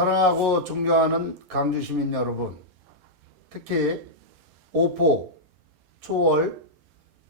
사랑하고 존경하는 강주 시민 여러분, 특히 오포, 초월,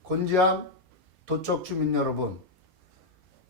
곤지암, 도척 주민 여러분,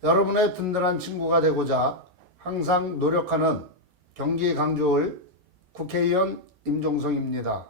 여러분의 든든한 친구가 되고자 항상 노력하는 경기 강주을 국회의원 임종성입니다.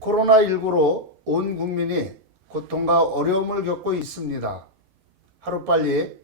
코로나19로 온 국민이 고통과 어려움을 겪고 있습니다. 하루빨리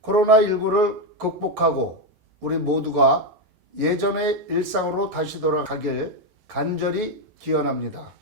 코로나19를 극복하고 우리 모두가 예전의 일상으로 다시 돌아가길 간절히 기원합니다.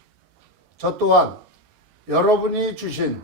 저 또한 여러분이 주신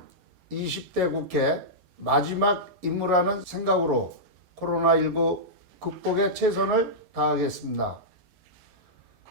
20대 국회 마지막 임무라는 생각으로 코로나19 극복에 최선을 다하겠습니다.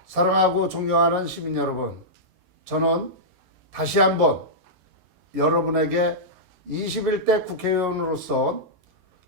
사랑하고 존경하는 시민 여러분, 저는 다시 한번 여러분에게 21대 국회의원으로서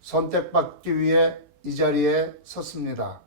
선택받기 위해 이 자리에 섰습니다.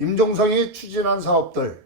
임종성이 추진한 사업들,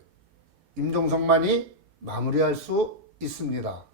임종성만이 마무리할 수 있습니다.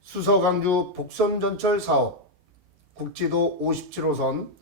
수서강주 복선전철 사업, 국지도 57호선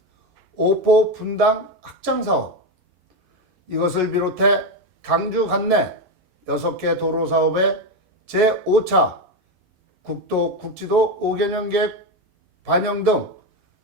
오포 분당 확장 사업, 이것을 비롯해 강주 관내 6개 도로 사업의 제5차 국도 국지도 5개년 계획 반영 등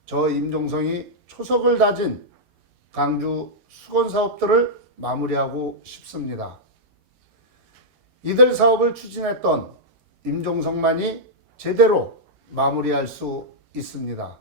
저 임종성이 초석을 다진 강주 수건 사업들을 마무리하고 싶습니다. 이들 사업을 추진했던 임종성만이 제대로 마무리할 수 있습니다.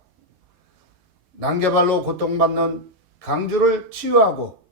난개발로 고통받는 강주를 치유하고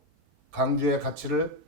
강주의 가치를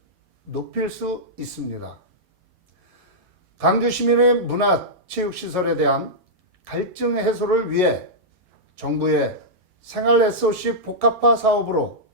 높일 수 있습니다. 강주 시민의 문화 체육시설에 대한 갈증 해소를 위해 정부의 생활 SOC 복합화 사업으로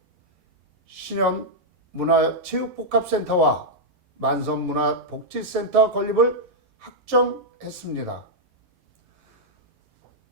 신현 문화체육복합센터와 만선문화복지센터 건립을 확정했습니다.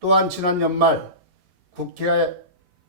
또한 지난 연말 국회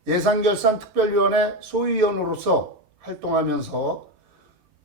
예산결산특별위원회 소위원으로서 활동하면서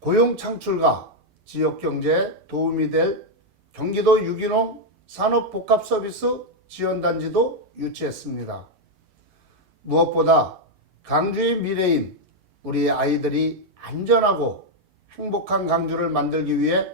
고용창출과 지역경제에 도움이 될 경기도 유기농 산업복합서비스 지원단지도 유치했습니다. 무엇보다 강주의 미래인 우리 아이들이 안전하고 행복한 강주를 만들기 위해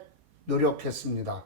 노력했습니다.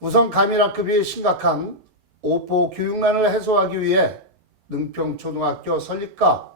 우선 가미락급이 심각한 오포 교육난을 해소하기 위해 능평초등학교 설립과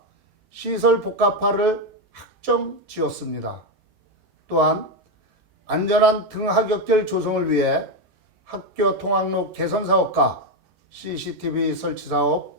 시설 복합화를 확정 지었습니다. 또한 안전한 등하굣길 조성을 위해 학교 통학로 개선 사업과 CCTV 설치 사업,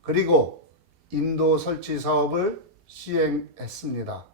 그리고 인도 설치 사업을 시행했습니다.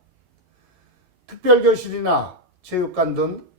특별교실이나 체육관 등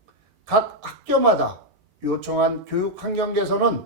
각 학교마다 요청한 교육 환경 개선은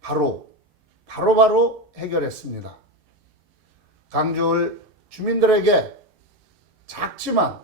바로 해결했습니다. 강주을 주민들에게 작지만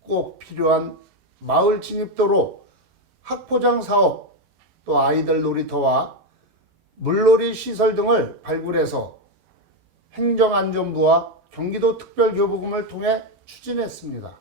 꼭 필요한 마을 진입도로, 학포장 사업, 또 아이들 놀이터와 물놀이 시설 등을 발굴해서 행정안전부와 경기도 특별교부금을 통해 추진했습니다.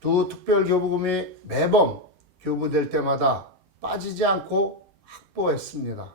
두 특별교부금이 매번 교부될 때마다 빠지지 않고 확보했습니다.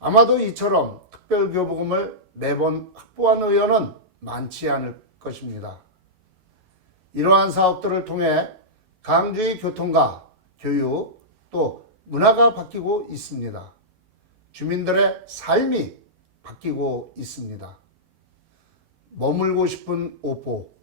아마도 이처럼 특별교부금을 매번 확보한 의원은 많지 않을 것입니다. 이러한 사업들을 통해 강주의 교통과 교육, 또 문화가 바뀌고 있습니다. 주민들의 삶이 바뀌고 있습니다. 머물고 싶은 오포,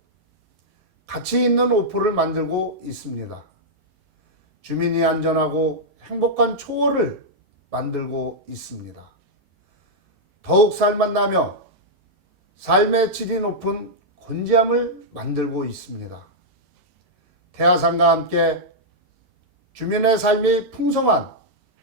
가치 있는 오포를 만들고 있습니다. 주민이 안전하고 행복한 초월을 만들고 있습니다. 더욱 살맛나며 삶의 질이 높은 곤지암을 만들고 있습니다. 태화산과 함께 주민의 삶이 풍성한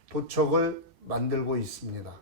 도척을 만들고 있습니다.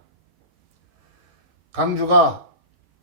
강주가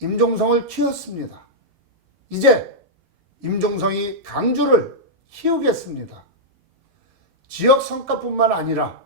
임종성을 키웠습니다. 이제 임종성이 강주를 키우겠습니다. 지역 성과뿐만 아니라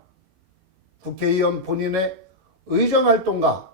국회의원 본인의 의정활동과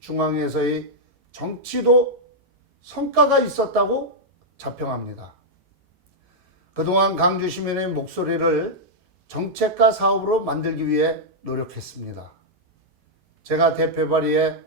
중앙에서의 정치도 성과가 있었다고 자평합니다. 그동안 강주 시민의 목소리를 정책과 사업으로 만들기 위해 노력했습니다. 제가 대표 발의에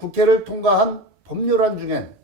국회를 통과한 법률안 중엔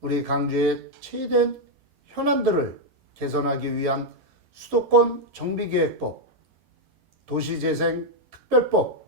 우리 강주의 최대한 현안들을 개선하기 위한 수도권 정비계획법, 도시재생특별법,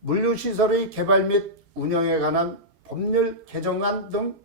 물류시설의 개발 및 운영에 관한 법률 개정안 등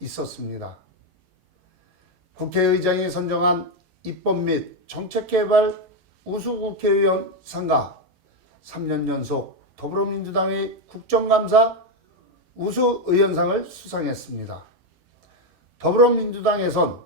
있었습니다. 국회의장이 선정한 입법 및 정책개발 우수국회의원 상과 3년 연속 더불어민주당의 국정감사 우수의원상을 수상했습니다. 더불어민주당에선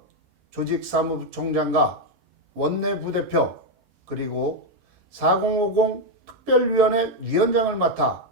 조직사무총장과 원내부대표 그리고 4050 특별위원회 위원장을 맡아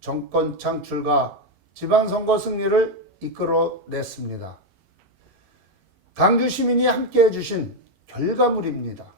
정권 창출과 지방선거 승리를 이끌어냈습니다. 강주 시민이 함께해 주신 결과물입니다.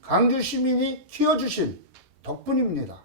강주 시민이 키워주신 덕분입니다.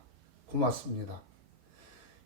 고맙습니다.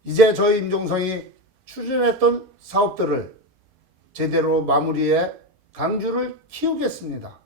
이제 저희 임종성이 추진했던 사업들을 제대로 마무리해 강주를 키우겠습니다.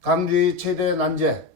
강주의 최대 난제,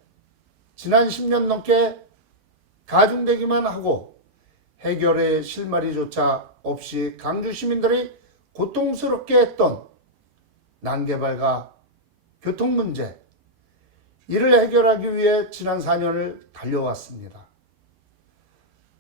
지난 10년 넘게 가중되기만 하고 해결의 실마리조차 없이 강주 시민들이 고통스럽게 했던 난개발과 교통문제, 이를 해결하기 위해 지난 4년을 달려왔습니다.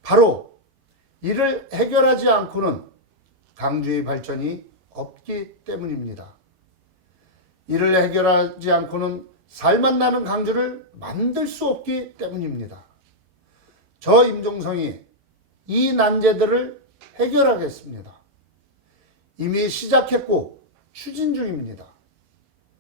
바로 이를 해결하지 않고는 강주의 발전이 없기 때문입니다. 이를 해결하지 않고는 살맛 나는 강주를 만들 수 없기 때문입니다. 저 임종성이 이 난제들을 해결하겠습니다. 이미 시작했고 추진 중입니다.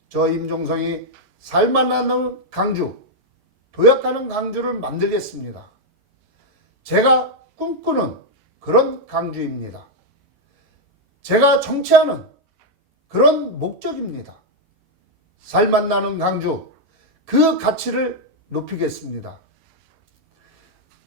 저 임종성이 살맛 나는 강주, 도약하는 강주를 만들겠습니다. 제가 꿈꾸는 그런 강주입니다. 제가 정치하는 그런 목적입니다. 살맛 나는 강주, 그 가치를 높이겠습니다.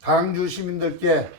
강주 시민들께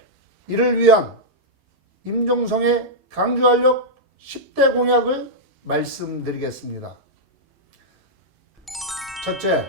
이를 위한 임종성의 강주활력 10대 공약을 말씀드리겠습니다. 첫째,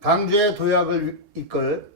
강주의 도약을 이끌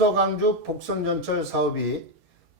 수서강주 복선전철 사업이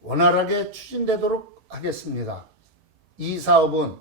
원활하게 추진되도록 하겠습니다. 이 사업은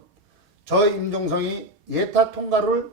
저 임종성이 예타 통과를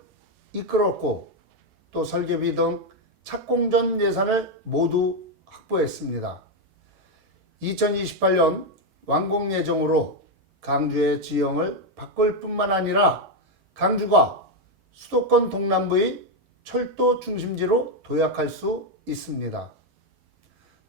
이끌었고 또 설계비 등 착공전 예산을 모두 확보했습니다. 2028년 완공 예정으로 강주의 지형을 바꿀 뿐만 아니라 강주가 수도권 동남부의 철도 중심지로 도약할 수 있습니다.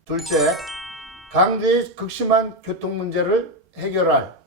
둘째, 강주의 극심한 교통 문제를 해결할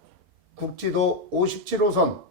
국지도 57호선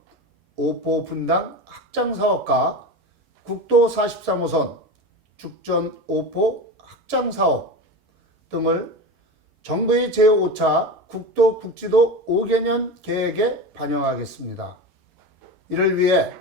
오포 분당 확장 사업과 국도 43호선 죽전 오포 확장 사업 등을 정부의 제5차 국도 국지도 5개년 계획에 반영하겠습니다. 이를 위해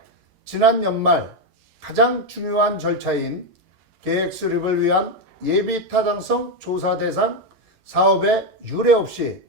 지난 연말 가장 중요한 절차인 계획 수립을 위한 예비 타당성 조사 대상 사업에 유례 없이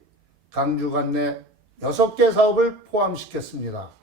강주 관내 6개 사업을 포함시켰습니다.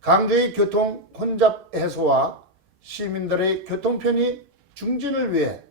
강주의 교통 혼잡 해소와 시민들의 교통 편의 증진을 위해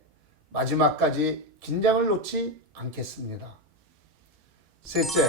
마지막까지 긴장을 놓지 않겠습니다. 셋째,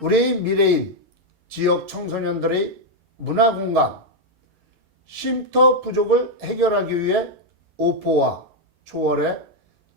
우리의 미래인 지역 청소년들의 문화공간, 쉼터 부족을 해결하기 위해 오포와 초월에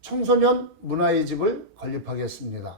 청소년 문화의 집을 건립하겠습니다.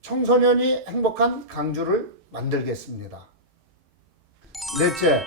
청소년이 행복한 강주를 만들겠습니다. 넷째,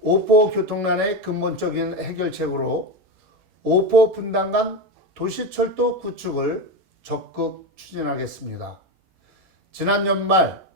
오포 교통난의 근본적인 해결책으로 오포 분당 간 도시철도 구축을 적극 추진하겠습니다. 지난 연말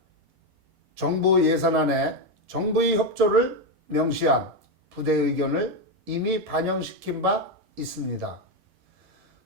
정부 예산안에 정부의 협조를 명시한 부대 의견을 이미 반영시킨 바 있습니다.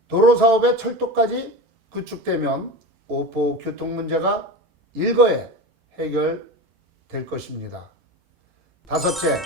도로사업의 철도까지 구축되면 오포 교통 문제가 일거에 해결될 것입니다. 다섯째,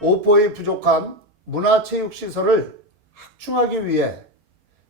오포의 부족한 문화체육시설을 확충하기 위해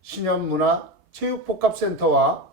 신현문화체육복합센터와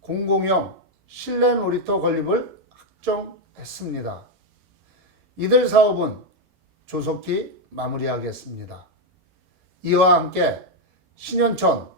공공형 실내 놀이터 건립을 확정했습니다. 이들 사업은 조속히 마무리하겠습니다. 이와 함께 신현천,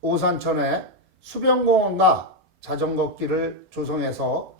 오산천에 수변공원과 자전거길을 조성해서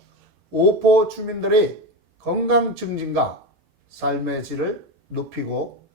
오포 주민들의 건강 증진과 삶의 질을 높이고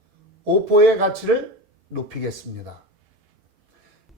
오포의 가치를 높이겠습니다.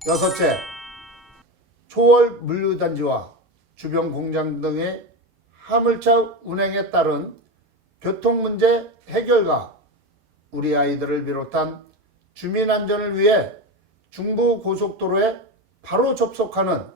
여섯째, 초월 물류단지와 주변 공장 등의 화물차 운행에 따른 교통문제 해결과 우리 아이들을 비롯한 주민 안전을 위해 중부고속도로에 바로 접속하는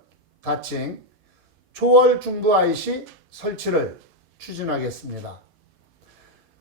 가칭 초월 중부 IC 설치를 추진하겠습니다.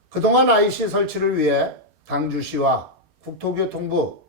그동안 IC 설치를 위해 광주시와 국토교통부,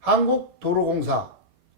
한국도로공사,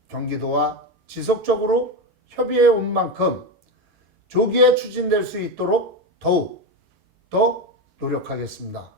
경기도와 지속적으로 협의해 온 만큼 조기에 추진될 수 있도록 더욱 더 노력하겠습니다.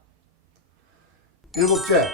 일곱째,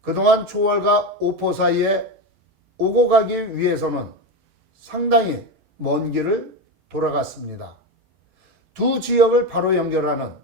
그동안 초월과 오포 사이에 오고 가기 위해서는 상당히 먼 길을 돌아갔습니다. 두 지역을 바로 연결하는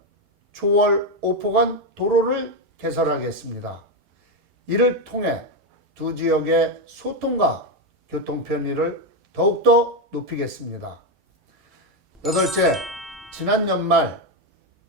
초월 오포 간 도로를 개설하겠습니다. 이를 통해 두 지역의 소통과 교통 편의를 더욱더 높이겠습니다. 여덟째, 지난 연말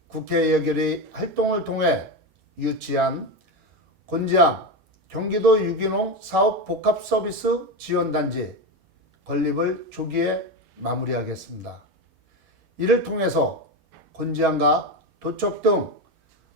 국회 예결위 활동을 통해 유치한 곤지암 경기도 유기농 사업 복합 서비스 지원단지 건립을 조기에 마무리하겠습니다. 이를 통해서 곤지암과 도척 등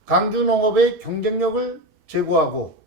강주 농업의 경쟁력을 제고하고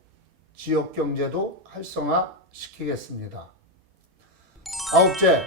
지역 경제도 활성화시키겠습니다. 아홉째,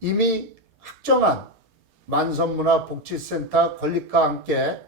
이미 확정한 만선문화복지센터 건립과 함께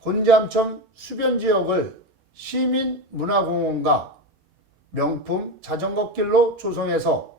곤지암천 수변지역을 시민문화공원과 명품 자전거길로 조성해서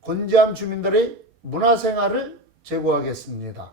곤지암 주민들의 문화생활을 제고하겠습니다.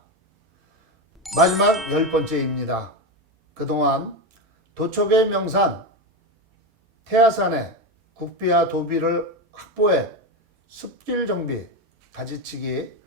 마지막 10번째입니다. 그동안 도척의 명산 태화산에 국비와 도비를 확보해 숲길 정비, 가지치기,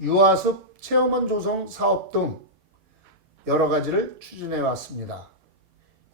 유아숲 체험원 조성 사업 등 여러 가지를 추진해 왔습니다.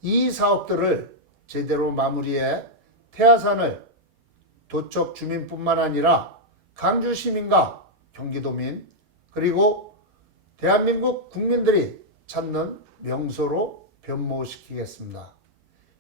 이 사업들을 제대로 마무리해 태화산을 도척 주민뿐만 아니라 강주 시민과 경기도민 그리고 대한민국 국민들이 찾는 명소로 변모시키겠습니다.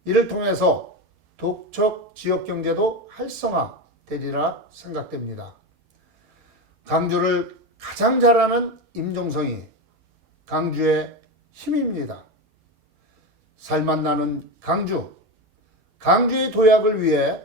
이를 통해서 도척 지역 경제도 활성화되리라 생각됩니다. 강주를 가장 잘하는 임종성이 강주의 힘입니다. 살맛 나는 강주, 강주의 도약을 위해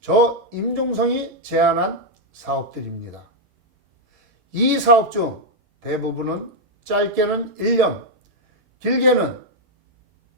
저 임종성이 제안한 사업들입니다. 이 사업 중 대부분은 짧게는 1년, 길게는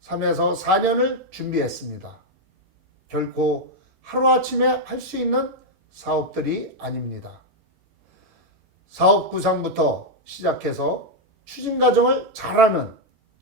3에서 4년을 준비했습니다. 결코 하루아침에 할 수 있는 사업들이 아닙니다. 사업 구상부터 시작해서 추진 과정을 잘하는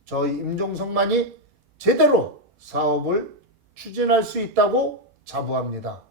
저 임종성만이 제대로 사업을 추진할 수 있다고 자부합니다.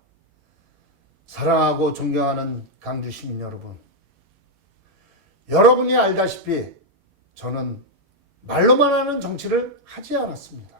사랑하고 존경하는 강주 시민 여러분, 여러분이 알다시피 저는 말로만 하는 정치를 하지 않았습니다.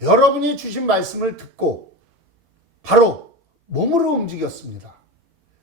여러분이 주신 말씀을 듣고 바로 몸으로 움직였습니다.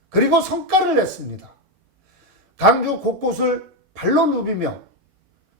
그리고 성과를 냈습니다. 강주 곳곳을 발로 누비며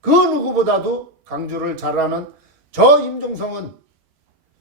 그 누구보다도 강주를 잘하는 저 임종성은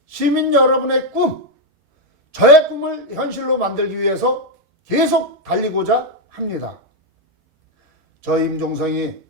시민 여러분의 꿈, 저의 꿈을 현실로 만들기 위해서 계속 달리고자 합니다. 저 임종성이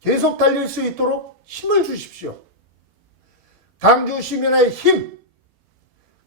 계속 달릴 수 있도록 힘을 주십시오. 강주 시민의 힘,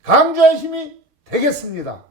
강주의 힘이 되겠습니다.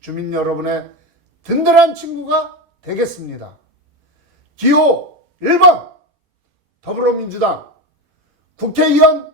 주민 여러분의 든든한 친구가 되겠습니다. 기호 1번 더불어민주당 국회의원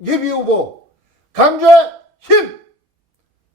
예비후보 강주의 힘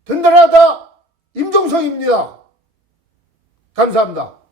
든든하다 임종성입니다. 감사합니다.